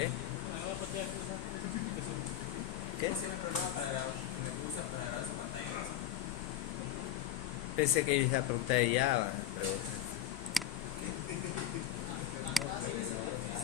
¿Qué? ¿Qué? Pensé que ibas a preguntar de Java, pero...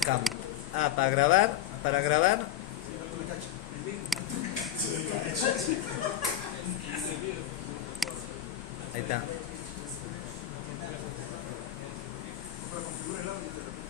Cam- Ah, para grabar, ahí está.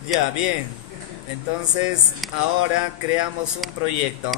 Ya, bien. Entonces, ahora creamos un proyecto.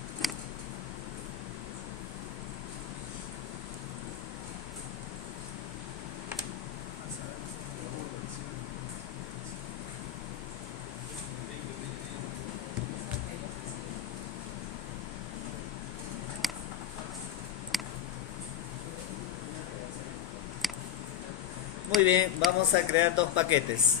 Muy bien, vamos a crear dos paquetes.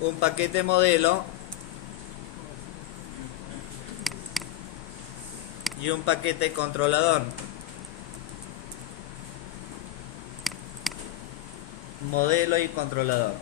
Un paquete modelo y un paquete controlador. Modelo y controlador.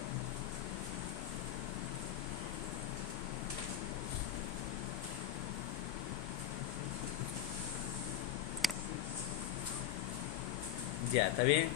Ya, ¿está bien?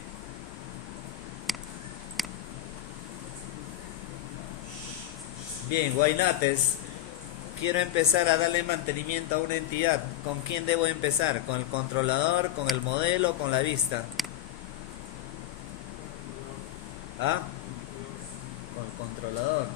Bien, Guaynates. Quiero empezar a darle mantenimiento a una entidad. ¿Con quién debo empezar? ¿Con el controlador, con el modelo, con la vista? ¿Ah? Con el controlador.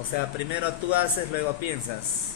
O sea, primero tú haces, luego piensas.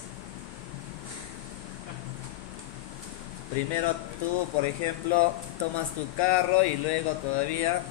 Primero tú, por ejemplo, tomas tu carro y luego todavía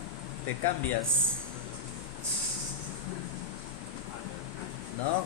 te cambias. ¿No?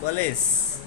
¿Cuál es?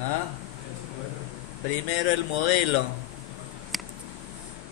¿Ah? Primero el modelo.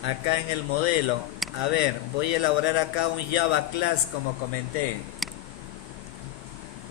Acá en el modelo. A ver, voy a elaborar acá un Java class como comenté.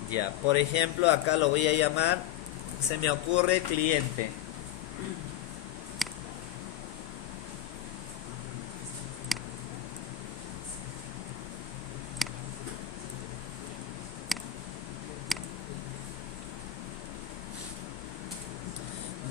Ya, por ejemplo, acá lo voy a llamar, se me ocurre cliente.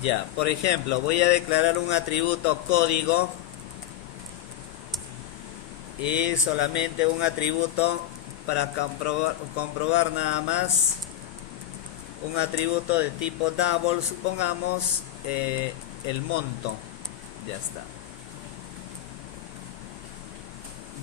Ya, por ejemplo, voy a declarar un atributo código y solamente un atributo para comprobar nada más. Un atributo de tipo double, supongamos el monto. Ya está.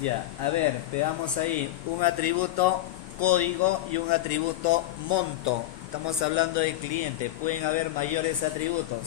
Ya, a ver, pegamos ahí un atributo código y un atributo monto. Estamos hablando de cliente, pueden haber mayores atributos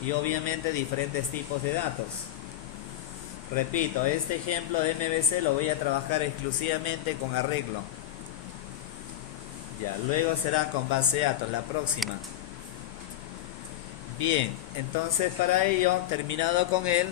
y obviamente diferentes tipos de datos. Repito, este ejemplo de MVC lo voy a trabajar exclusivamente con arreglo. Ya, luego será con base de datos, la próxima. Bien, entonces para ello, terminado con él,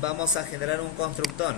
vamos a generar un constructor.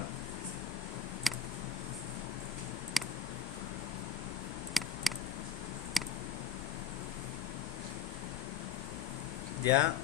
Ya.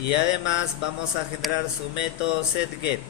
Y además vamos a generar su método setGet.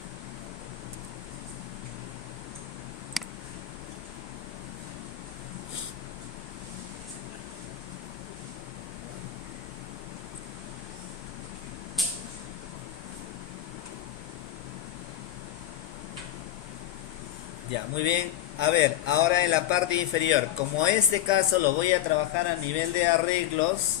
Ya, muy bien. A ver, ahora en la parte inferior, como este caso lo voy a trabajar a nivel de arreglos,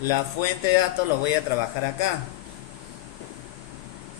la fuente de datos lo voy a trabajar acá.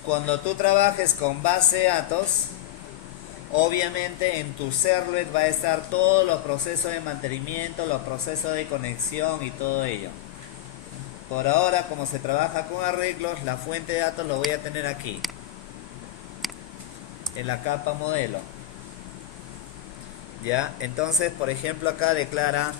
Cuando tú trabajes con base de datos, obviamente en tu servlet va a estar todos los procesos de mantenimiento, los procesos de conexión y todo ello. Por ahora, como se trabaja con arreglos, la fuente de datos lo voy a tener aquí, en la capa modelo. ¿Ya? Entonces, por ejemplo, acá declara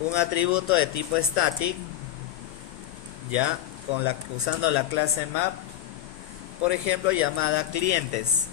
un atributo de tipo static, ¿ya? Usando la clase map, por ejemplo, llamada clientes.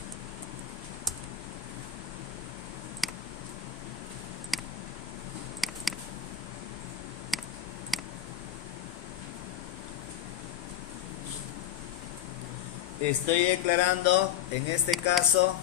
Estoy declarando, en este caso,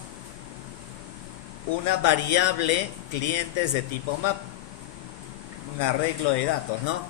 una variable clientes de tipo map, un arreglo de datos, ¿no?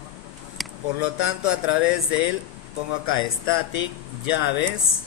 Por lo tanto, a través de él, pongo acá static llaves,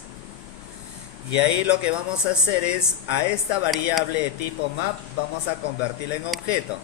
y ahí lo que vamos a hacer es, a esta variable de tipo map, vamos a convertirla en objeto.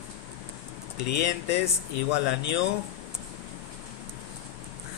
Clientes igual a new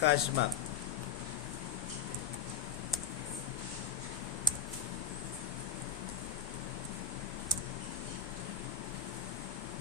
hash map.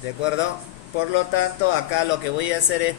¿De acuerdo? Por lo tanto, acá lo que voy a hacer es,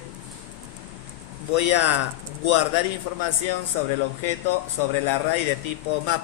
voy a guardar información sobre el objeto, sobre el array de tipo map.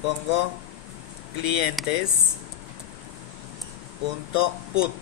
Pongo clientes.put.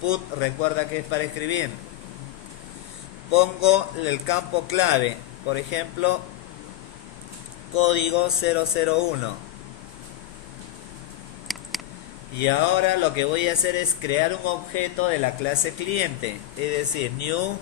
Put, recuerda que es para escribir. Pongo el campo clave, por ejemplo, código 001. Y ahora lo que voy a hacer es crear un objeto de la clase cliente, es decir, new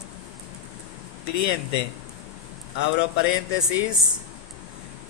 cliente, abro paréntesis,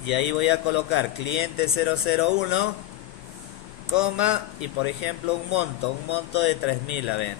y ahí voy a colocar cliente 001, coma, y por ejemplo un monto de 3000, a ver.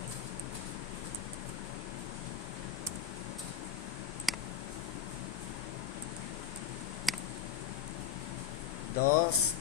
Dos,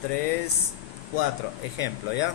3, 4, ejemplo, ¿ya?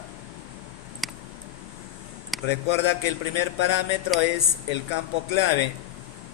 Recuerda que el primer parámetro es el campo clave,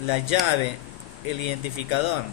la llave, el identificador.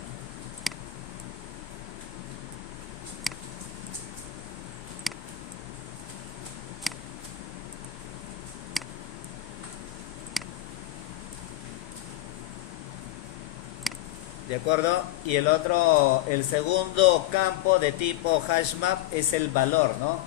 ¿De acuerdo? Y el segundo campo de tipo hashmap es el valor, ¿no?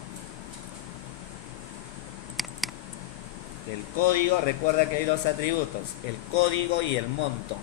El código, recuerda que hay dos atributos, el código y el monto.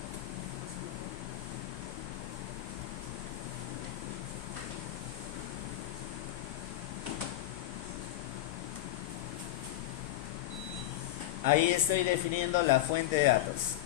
Ahí estoy definiendo la fuente de datos.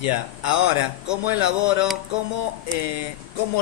Ya, ahora, ¿cómo elaboro? ¿Cómo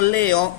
leo?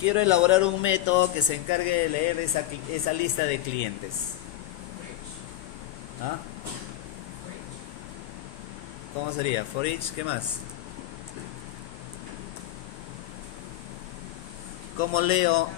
Quiero elaborar un método que se encargue de leer esa lista de clientes. ¿Ah? ¿Cómo sería? For each, ¿qué más? ¿Cómo leo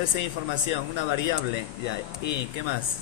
esa información? Una variable. Ya, ¿y qué más?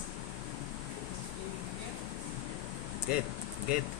Get,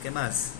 ¿qué más?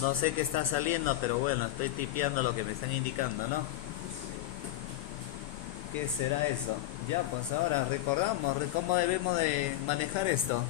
No sé qué está saliendo, pero bueno, estoy tipeando lo que me están indicando, ¿no? ¿Qué será eso? Ya, pues ahora recordamos cómo debemos de manejar esto.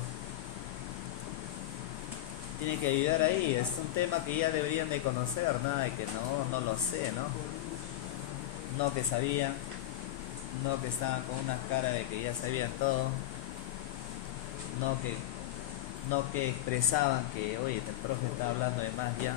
Tiene que ayudar ahí, es un tema que ya deberían de conocer, nada de que no lo sé, ¿no? No que sabían, no que estaban con una cara de que ya sabían todo, no que expresaban que, oye, el profe está hablando de más ya.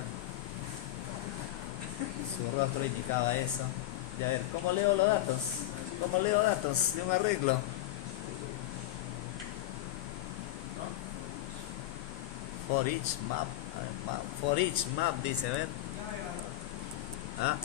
Su rostro indicaba eso. Y a ver, ¿cómo leo los datos? ¿Cómo leo datos de un arreglo? For each map. For each map, dice, ¿ven? ¿Ah?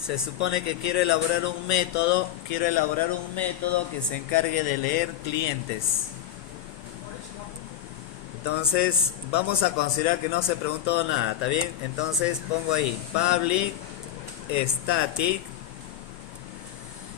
Se supone que quiero elaborar un método que se encargue de leer clientes. Entonces, vamos a considerar que no se preguntó nada, ¿está bien? Entonces, pongo ahí, public, static.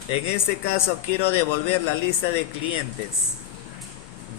En este caso, quiero devolver la lista de clientes.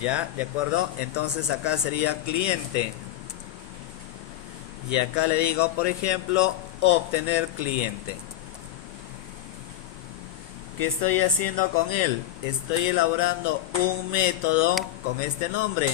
¿Ya? ¿De acuerdo? Entonces, acá sería cliente. Y acá le digo, por ejemplo, obtener cliente. ¿Qué estoy haciendo con él? Estoy elaborando un método con este nombre.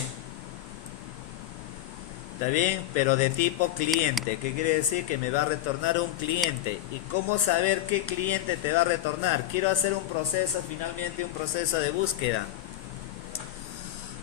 ¿Está bien? Pero de tipo cliente. ¿Qué quiere decir? Que me va a retornar un cliente. ¿Y cómo saber qué cliente te va a retornar? Quiero hacer un proceso, finalmente un proceso de búsqueda.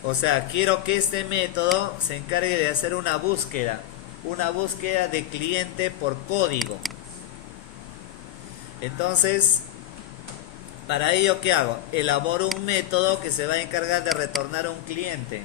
O sea, quiero que este método se encargue de hacer una búsqueda de cliente por código. Entonces, para ello, ¿qué hago? Elaboro un método que se va a encargar de retornar un cliente.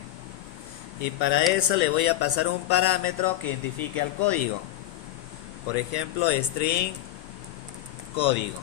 Y para eso le voy a pasar un parámetro que identifique al código. Por ejemplo, string código.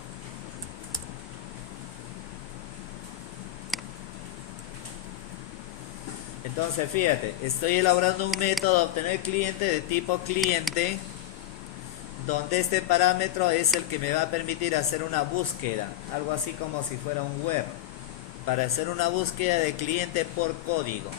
Entonces, fíjate, estoy elaborando un método de obtener cliente de tipo cliente, donde este parámetro es el que me va a permitir hacer una búsqueda, algo así como si fuera un where, para hacer una búsqueda de cliente por código.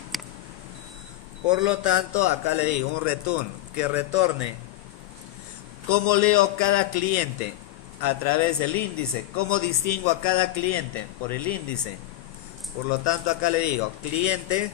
Por lo tanto, acá le digo un return que retorne. ¿Cómo leo cada cliente? A través del índice. ¿Cómo distingo a cada cliente? Por el índice. Por lo tanto, acá le digo cliente,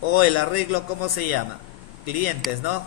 o el arreglo, ¿cómo se llama? Clientes, ¿no?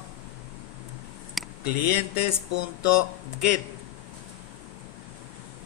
Clientes.get.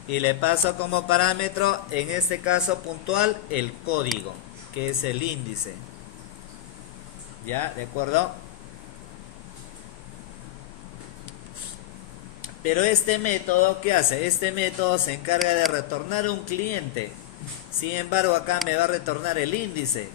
Y le paso como parámetro, en este caso puntual, el código, que es el índice. ¿Ya? ¿De acuerdo? Pero este método, ¿qué hace? Este método se encarga de retornar un cliente. Sin embargo, acá me va a retornar el índice.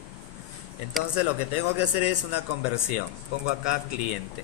Entonces lo que tengo que hacer es una conversión. Pongo acá cliente.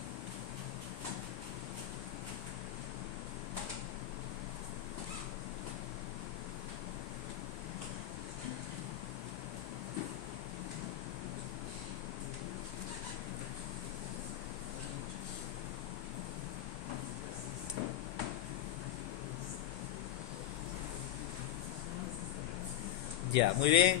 Ya, muy bien.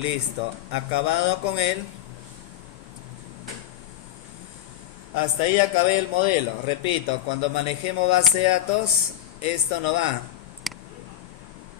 Listo. Acabado con él. Hasta ahí acabé el modelo. Repito, cuando manejemos base de datos, esto no va.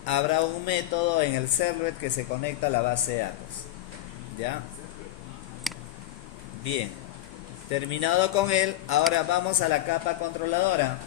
Habrá un método en el servlet que se conecta a la base de datos. ¿Ya? Bien. Terminado con él, ahora vamos a la capa controladora.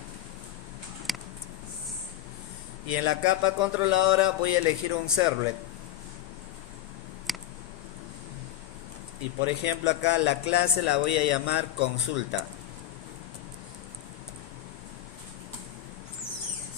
Y en la capa controladora voy a elegir un servlet. Y por ejemplo acá la clase la voy a llamar consulta.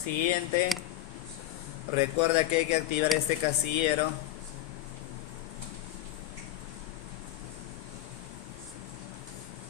Siguiente. Recuerda que hay que activar este casillero.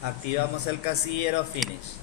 Activamos el casillero, finish.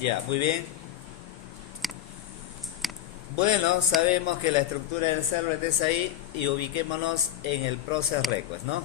Ya, muy bien. Bueno, sabemos que la estructura del servlet es ahí y ubiquémonos en el process request, ¿no?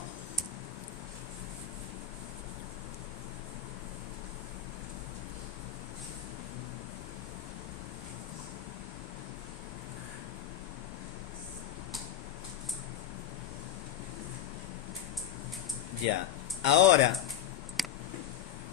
Ya. Ahora,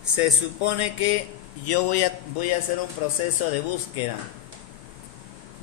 se supone que yo voy a hacer un proceso de búsqueda,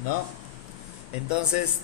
¿no? Entonces,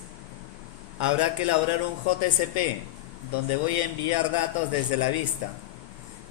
habrá que elaborar un JSP donde voy a enviar datos desde la vista.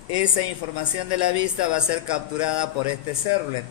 Esa información de la vista va a ser capturada por este servlet.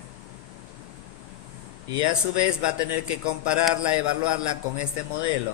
Y a su vez va a tener que compararla, evaluarla con este modelo.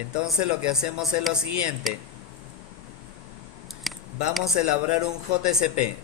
Entonces lo que hacemos es lo siguiente. Vamos a elaborar un JSP.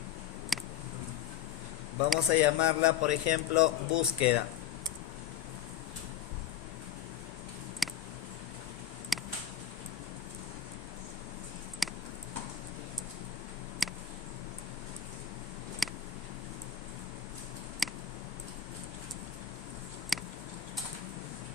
Vamos a llamarla, por ejemplo, búsqueda.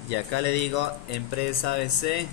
Y acá le digo empresa ABC,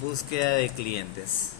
búsqueda de clientes.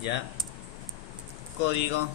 Ya, código.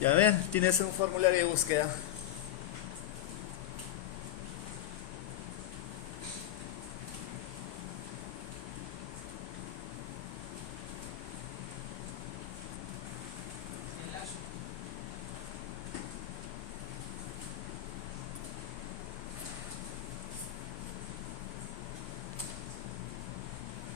Ya ven, tienes un formulario de búsqueda.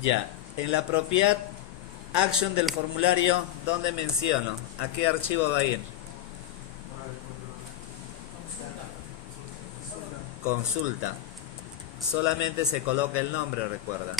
Ya, en la propiedad action del formulario, ¿dónde menciono? ¿A qué archivo va a ir? Consulta. Solamente se coloca el nombre, recuerda.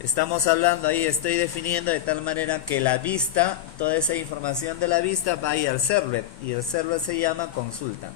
Estamos hablando ahí, estoy definiendo de tal manera que la vista, toda esa información de la vista va a ir al servlet. Y el servlet se llama consulta.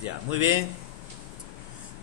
Ya, muy bien.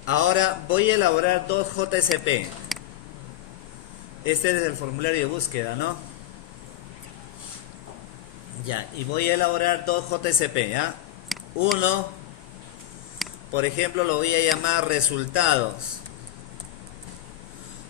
Ahora voy a elaborar dos JSP. Este es el formulario de búsqueda, ¿no? Ya, y voy a elaborar dos JSP, ¿ya? Uno, por ejemplo, lo voy a llamar resultados.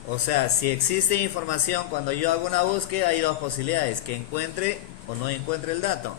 O sea, si existe información cuando yo hago una búsqueda, hay dos posibilidades, que encuentre o no encuentre el dato.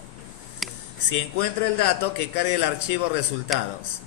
Si encuentra el dato, que cargue el archivo resultados.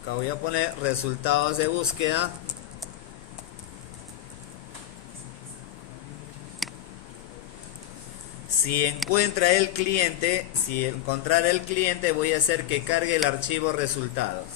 Acá voy a poner resultados de búsqueda. Si encuentra el cliente, si encontrara el cliente, voy a hacer que cargue el archivo resultados.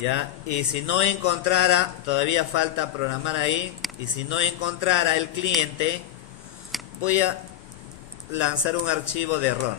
Ya, y si no encontrara, todavía falta programar ahí, y si no encontrara el cliente, voy a lanzar un archivo de error.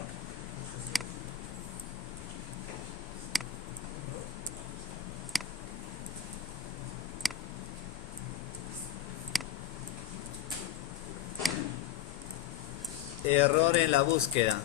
Error en la búsqueda.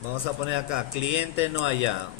Vamos a poner acá, cliente no hallado.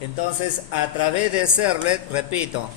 Entonces, a través de servlet, repito,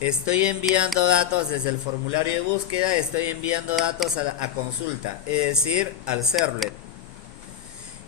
estoy enviando datos desde el formulario de búsqueda, estoy enviando datos a consulta, es decir, al servlet.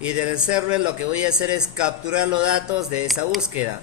Y del servlet lo que voy a hacer es capturar los datos de esa búsqueda,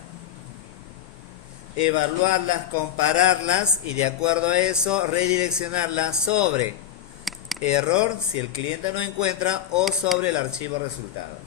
evaluarlas, compararlas y de acuerdo a eso redireccionarlas sobre error si el cliente no encuentra o sobre el archivo resultados.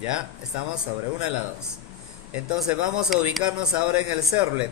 Ya estamos sobre una de las dos. Entonces vamos a ubicarnos ahora en el servlet.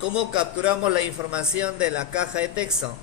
¿Cómo capturamos la información de la caja de texto?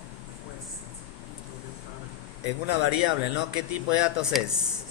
En una variable, ¿no? ¿Qué tipo de datos es?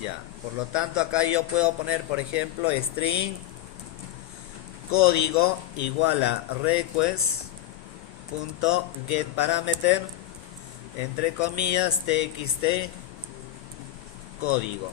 Ya, por lo tanto acá yo puedo poner, por ejemplo, string código igual a request.getParameter entre comillas txt código.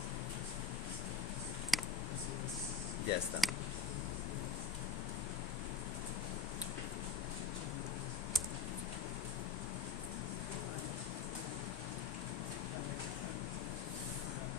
Ya está.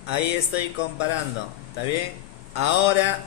Ahí estoy comparando, ¿está bien? Ahora,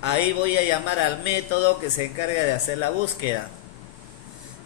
ahí voy a llamar al método que se encarga de hacer la búsqueda.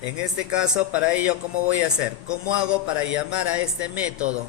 En este caso, para ello, ¿cómo voy a hacer? ¿Cómo hago para llamar a este método?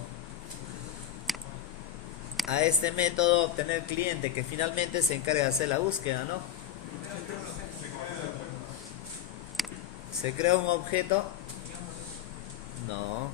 A este método obtener cliente que finalmente se encarga de hacer la búsqueda, ¿no? ¿Se crea un objeto? No.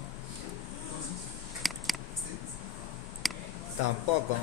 Tampoco.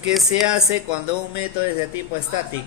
¿Qué se hace cuando un método es de tipo static?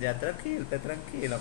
Ya, tranquilo,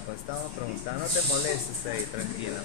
pues estamos preguntando, no te molestes ahí, tranquilo.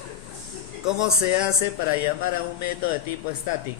¿Cómo se hace para llamar a un método de tipo static?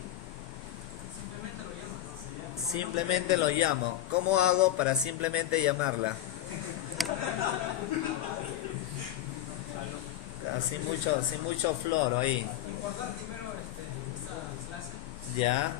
Simplemente lo llamo. ¿Cómo hago para simplemente llamarla? Sin mucho floro ahí. Ya,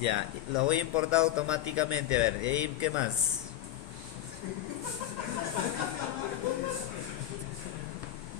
ya, lo voy a importar automáticamente. A ver, ¿y ahí qué más?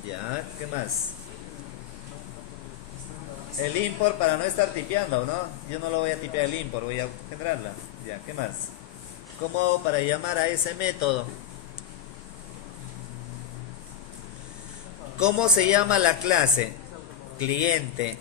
Ya, ¿qué más? El import para no estar tipeando, ¿no? Yo no lo voy a tipear el import, voy a generarla. Ya, ¿qué más? ¿Cómo hago para llamar a ese método? ¿Cómo se llama la clase? Cliente.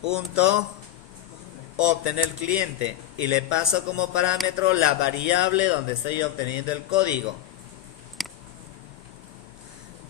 Punto obtener cliente. Y le paso como parámetro la variable donde estoy obteniendo el código.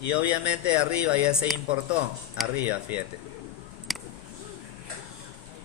Y obviamente arriba ya se importó. Arriba, fíjate.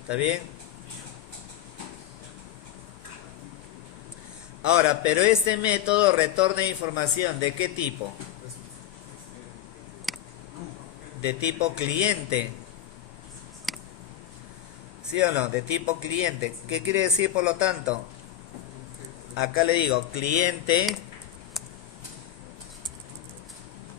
¿Está bien? Ahora, pero este método retorna información. ¿De qué tipo? De tipo cliente. ¿Sí o no? De tipo cliente. ¿Qué quiere decir por lo tanto? Acá le digo cliente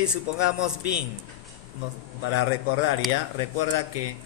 y supongamos bin. Para recordar ya. Recuerda que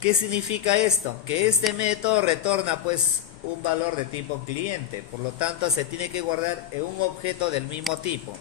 ¿qué significa esto? Que este método retorna pues un valor de tipo cliente. Por lo tanto se tiene que guardar en un objeto del mismo tipo.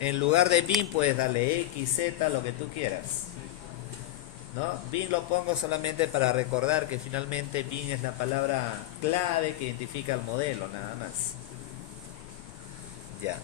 En lugar de bin puedes darle X, Z, lo que tú quieras. ¿No? Bin lo pongo solamente para recordar que finalmente bin es la palabra clave que identifica el modelo, nada más. Ya.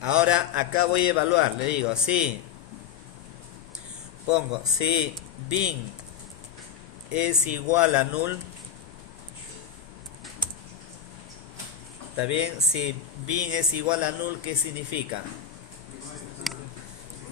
Ahora acá voy a evaluar, le digo, si pongo, si bin es igual a null, ¿está bien? Si bin es igual a null, ¿qué significa?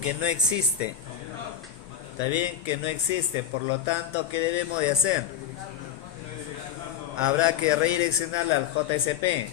Que no existe. ¿Está bien? Que no existe. Por lo tanto, ¿qué debemos de hacer? Habrá que redireccionarla al JSP.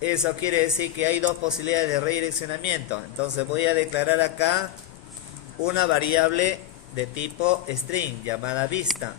Eso quiere decir que hay dos posibilidades de redireccionamiento. Entonces voy a declarar acá una variable de tipo string llamada vista.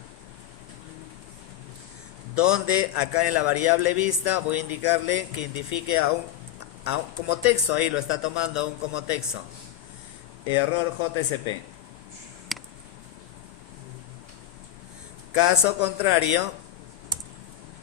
Donde acá en la variable vista voy a indicarle que identifique como texto. Ahí lo está tomando aún como texto. Error JSP. Caso contrario,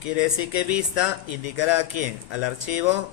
quiere decir que vista indicará a quién, al archivo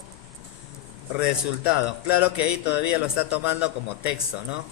resultado. Claro que ahí todavía lo está tomando como texto, ¿no?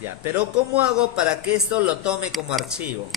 Ya, pero ¿cómo hago para que esto lo tome como archivo?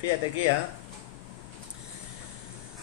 Fíjate aquí, ¿ah?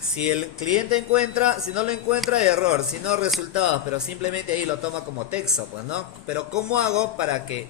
Si el cliente encuentra, si no lo encuentra, error, si no, resultados, pero simplemente ahí lo toma como texto, pues, ¿no? Pero ¿cómo hago para que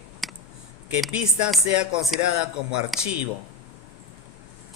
vista sea considerada como archivo?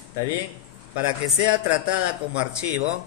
¿Está bien? Para que sea tratada como archivo,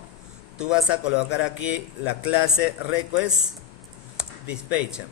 tú vas a colocar aquí la clase request dispatcher.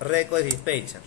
Request dispatcher.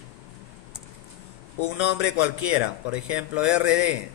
Un nombre cualquiera, por ejemplo, rd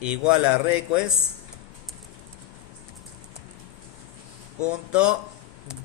igual a request punto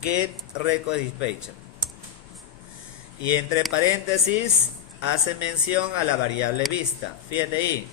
get request dispatcher, y entre paréntesis hace mención a la variable vista. Fíjate ahí,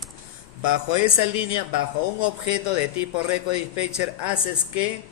bajo esa línea, bajo un objeto de tipo request dispatcher, haces que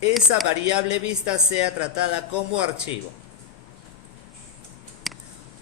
esa variable vista sea tratada como archivo.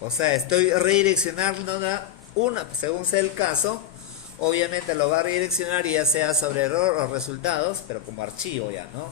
O sea, estoy redireccionándola según sea el caso. Obviamente lo va a redireccionar, ya sea sobre error o resultados, pero como archivo ya, ¿no?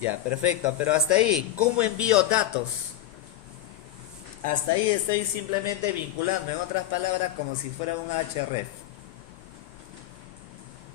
Ya, perfecto. Pero hasta ahí, ¿cómo envío datos? Hasta ahí estoy simplemente vinculando, en otras palabras, como si fuera un href.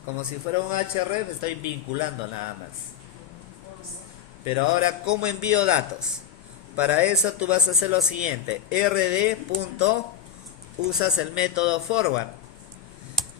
Como si fuera un href, estoy vinculando nada más. Pero ahora, ¿cómo envío datos? Para eso tú vas a hacer lo siguiente. Usas el método forward.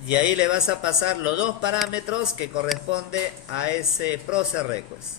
Y ahí le vas a pasar los dos parámetros que corresponde a ese process request.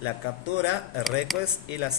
La captura, el request y el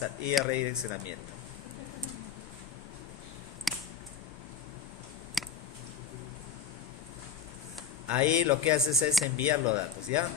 redireccionamiento. Ahí lo que haces es enviar los datos, ¿ya?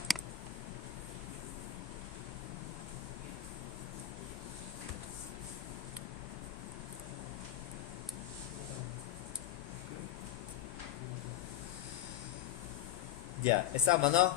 Ya, estamos, ¿no?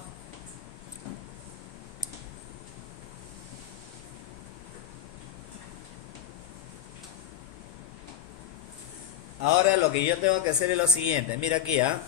Ahora lo que yo tengo que hacer es lo siguiente. Mira aquí, ¿ah?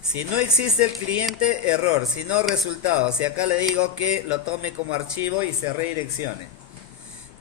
Si no existe el cliente, error. Si no, resultado. Si acá le digo que lo tome como archivo y se redireccione.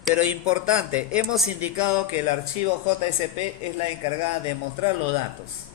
Pero importante, hemos indicado que el archivo JSP es la encargada de mostrar los datos.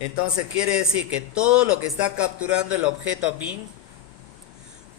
Entonces quiere decir que todo lo que está capturando el objeto bin,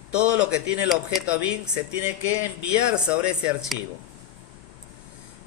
todo lo que tiene el objeto bin, se tiene que enviar sobre ese archivo.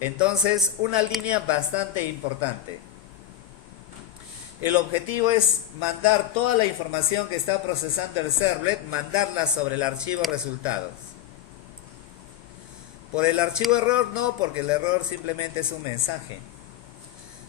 Entonces, una línea bastante importante. El objetivo es mandar toda la información que está procesando el servlet, mandarla sobre el archivo resultados. Por el archivo error no, porque el error simplemente es un mensaje.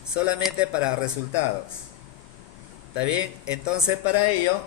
Solamente para resultados. ¿Está bien? Entonces para ello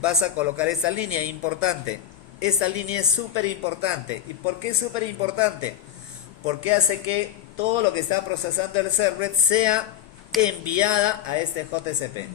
vas a colocar esta línea importante. Esta línea es súper importante. ¿Y por qué es súper importante? Porque hace que todo lo que está procesando el servlet sea enviada a este JSP.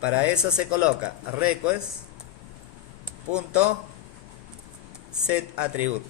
Para eso se coloca request.setAttribute.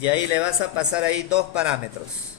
Y ahí le vas a pasar ahí dos parámetros.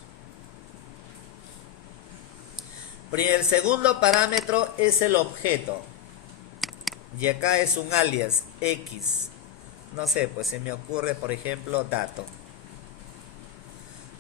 El segundo parámetro es el objeto. Y acá es un alias X. No sé, pues se me ocurre, por ejemplo, dato.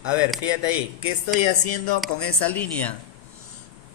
A ver, fíjate ahí. ¿Qué estoy haciendo con esa línea?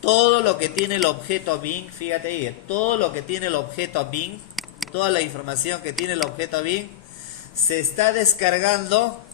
Todo lo que tiene el objeto bin, fíjate ahí, todo lo que tiene el objeto bin, toda la información que tiene el objeto bin, se está descargando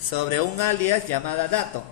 sobre un alias llamada dato.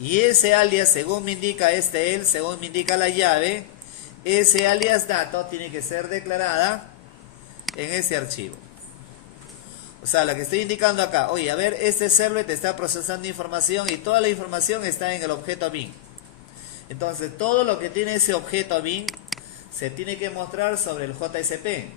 Y ese alias, según me indica según me indica la llave, ese alias dato tiene que ser declarada en ese archivo. O sea, lo que estoy indicando acá, oye, a ver, este servlet está procesando información y toda la información está en el objeto bin. Entonces, todo lo que tiene ese objeto bin se tiene que mostrar sobre el JSP.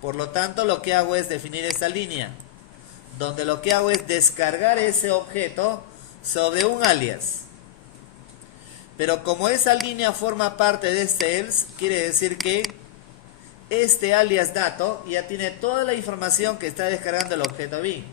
Por lo tanto, lo que hago es definir esta línea, donde lo que hago es descargar ese objeto sobre un alias. Pero como esa línea forma parte de este else, quiere decir que este alias dato ya tiene toda la información que está descargando el objeto bin.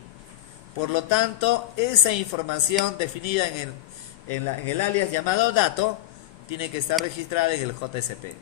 Por lo tanto, esa información definida en el alias llamado dato tiene que estar registrada en el JSP.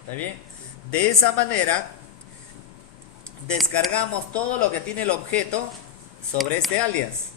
¿Está bien? De esa manera, descargamos todo lo que tiene el objeto sobre este alias.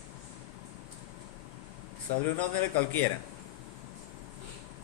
Sobre un nombre cualquiera.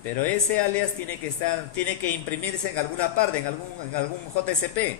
Pero ese alias tiene que imprimirse en alguna parte, en algún JSP.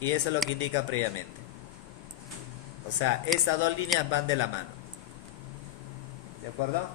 Y eso es lo que indica previamente. O sea, esas dos líneas van de la mano. ¿De acuerdo?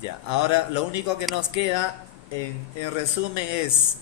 Ya, ahora lo único que nos queda en resumen es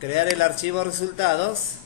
crear el archivo resultados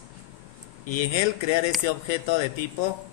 y en él crear ese objeto de tipo,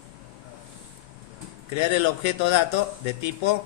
crear el objeto dato de tipo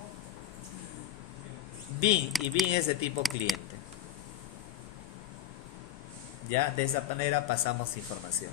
bin, y bin es de tipo cliente. Ya, de esa manera pasamos información.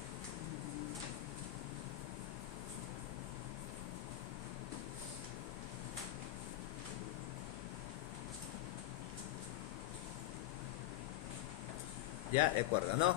Ya, de acuerdo, ¿no?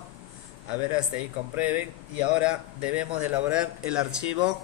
A ver, hasta ahí comprueben. Y ahora debemos de elaborar el archivo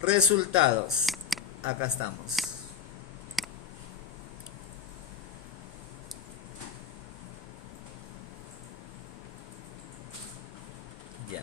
resultados. Acá estamos. Ya.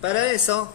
Para eso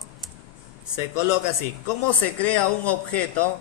se coloca así. ¿Cómo se crea un objeto?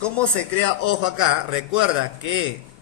¿Cómo se crea? Ojo acá, recuerda que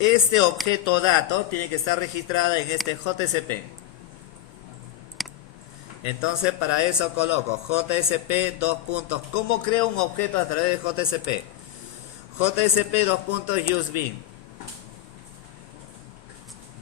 este objeto dato tiene que estar registrado en este JSP. Entonces para eso coloco JSP dos puntos. ¿Cómo creo un objeto a través de JSP? JSP dos puntos useBin.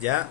¿Ya?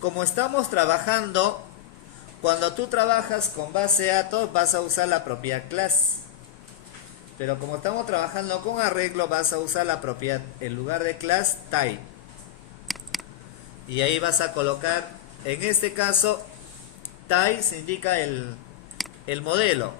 Como estamos trabajando, cuando tú trabajas con base de datos vas a usar la propiedad class. Pero como estamos trabajando con arreglo, vas a usar la propiedad, en lugar de class, type. Y ahí vas a colocar, en este caso, type se indica el modelo.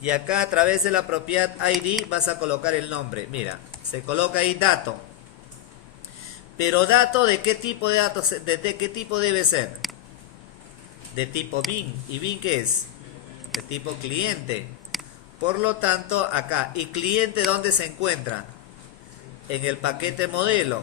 Y acá a través de la propiedad ID vas a colocar el nombre. Mira, se coloca ahí dato. Pero dato, ¿de qué tipo de datos? ¿De qué tipo debe ser? De tipo bin. ¿Y bin qué es? De tipo cliente. Por lo tanto, acá, ¿y cliente dónde se encuentra? En el paquete modelo.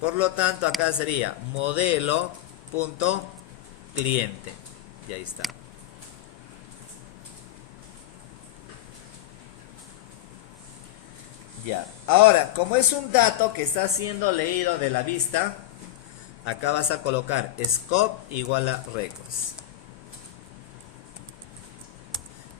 Por lo tanto, acá sería modelo.cliente. Y ahí está. Ya. Ahora, como es un dato que está siendo leído de la vista, acá vas a colocar scope igual a records.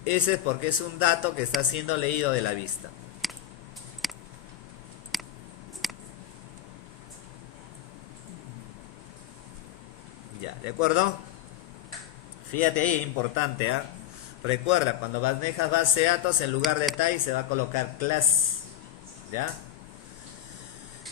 Ese es porque es un dato que está siendo leído de la vista. Ya, ¿de acuerdo? Fíjate ahí, importante, ¿eh? Recuerda, cuando manejas base de datos, en lugar de type se va a colocar class. ¿Ya?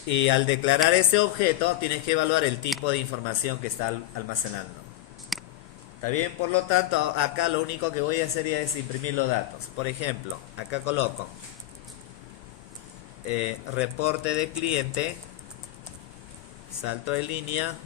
Y al declarar ese objeto, tienes que evaluar el tipo de información que está almacenando. ¿Está bien? Por lo tanto, acá lo único que voy a hacer es imprimir los datos. Por ejemplo, acá coloco reporte de cliente, salto de línea.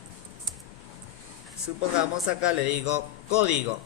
Supongamos acá le digo código.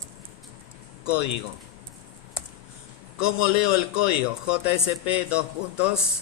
Código. ¿Cómo leo el código? JSP dos puntos.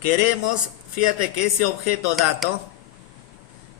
Queremos, fíjate que ese objeto dato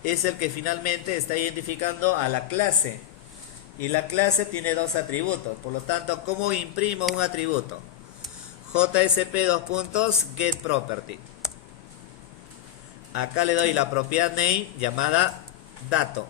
es el que finalmente está identificando a la clase. Y la clase tiene dos atributos. Por lo tanto, ¿cómo imprimo un atributo? JSP dos puntos getProperty. Acá le doy la propiedad name llamada dato.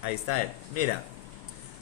Ahí está él. Mira,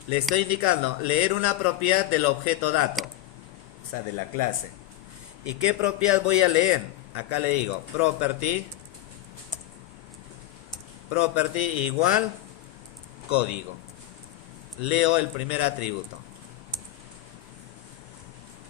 le estoy indicando leer una propiedad del objeto dato. O sea, de la clase. ¿Y qué propiedad voy a leer? Acá le digo property igual código. Leo el primer atributo.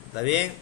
¿Está bien?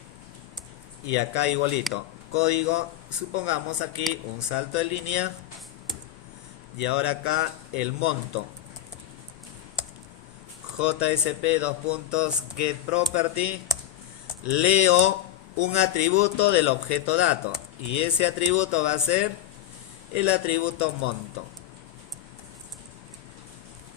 Y acá igualito. Código, supongamos aquí un salto de línea. Y ahora acá el monto. JSP dos puntos getProperty. Leo un atributo del objeto dato. Y ese atributo va a ser el atributo monto.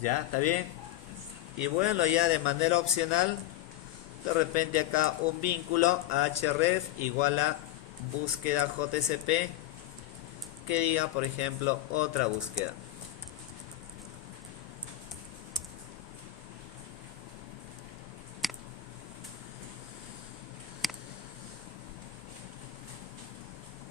¿Ya? ¿Está bien? Y bueno, ya de manera opcional, de repente acá un vínculo href igual a búsqueda JSP que diga, por ejemplo, otra búsqueda.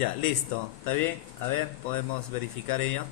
Ya, listo. ¿Está bien? A ver, podemos verificar ello.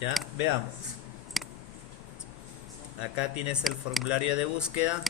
Ya, veamos. Acá tienes el formulario de búsqueda.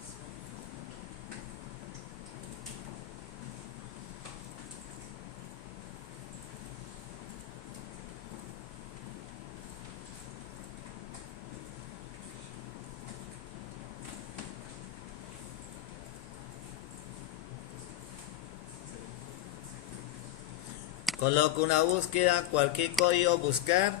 Coloco una búsqueda, cualquier código, buscar,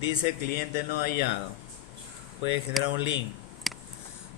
dice cliente no hallado. Puede generar un link.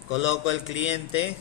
Coloco el cliente.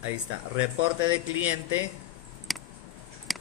Ahí está, reporte de cliente.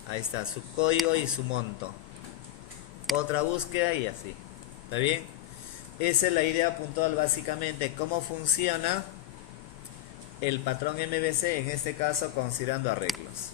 Ahí está, su código y su monto. Otra búsqueda y así. ¿Está bien? Esa es la idea puntual básicamente. Cómo funciona el patrón MVC, en este caso considerando arreglos.